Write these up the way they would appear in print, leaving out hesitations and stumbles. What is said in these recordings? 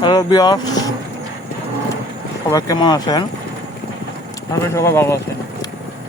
Hello বিয়াস, সবাই কেমন আছেন? আশা সবাই ভালো আছেন।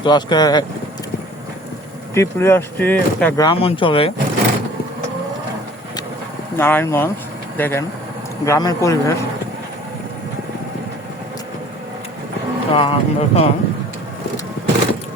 তো আজকে ত্রিপুরা আসছি একটা গ্রাম অঞ্চলে, নারায়ণগঞ্জ। দেখেন গ্রামের পরিবেশ। আমরা এখন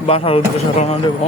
বাসার উদ্দেশ্যে রওনা দেব।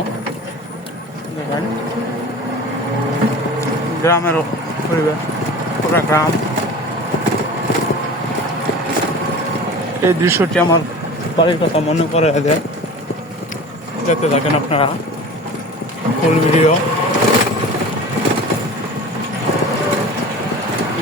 দেখেন গ্রামের পরিবেশ, পুরা গ্রাম। এই দৃশ্যটি আমার বাড়ির কথা মনে করে দেয়। দেখতে থাকেন আপনারা ফুল ভিডিও।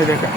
দেখেন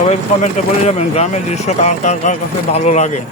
সবাই কমেন্টে বলে যাবেন গ্রামের দৃশ্য কার কার কার কাছে ভালো লাগে।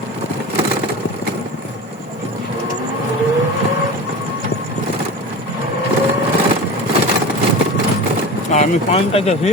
আর আমি পান খাইতেছি,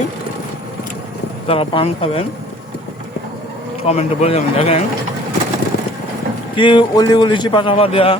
যারা পান খাবেন কমেন্টে বলে যাবেন। দেখেন কি অলি গলি চিপা চাপা দেওয়া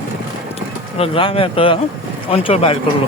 গ্রামে একটা অঞ্চল বাইর করলো।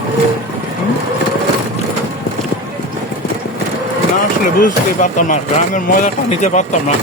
না আসলে বুঝতেই পারতাম না, গ্রামের মজাটা নিতে পারতাম না।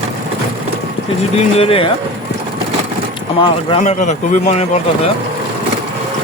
কিছুদিন ধরে আমার গ্রামের কথা খুবই মনে পড়তেছে।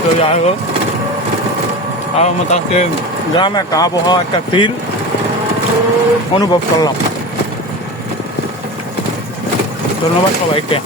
তো যাই হোক, আমার আজকে গ্রামে একটা আবহাওয়া, একটা ফিল অনুভব করলাম। ধন্যবাদ সবাইকে,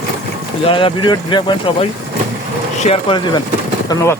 যারা যারা ভিডিওটি দেখবেন সবাই শেয়ার করে দিবেন। ধন্যবাদ।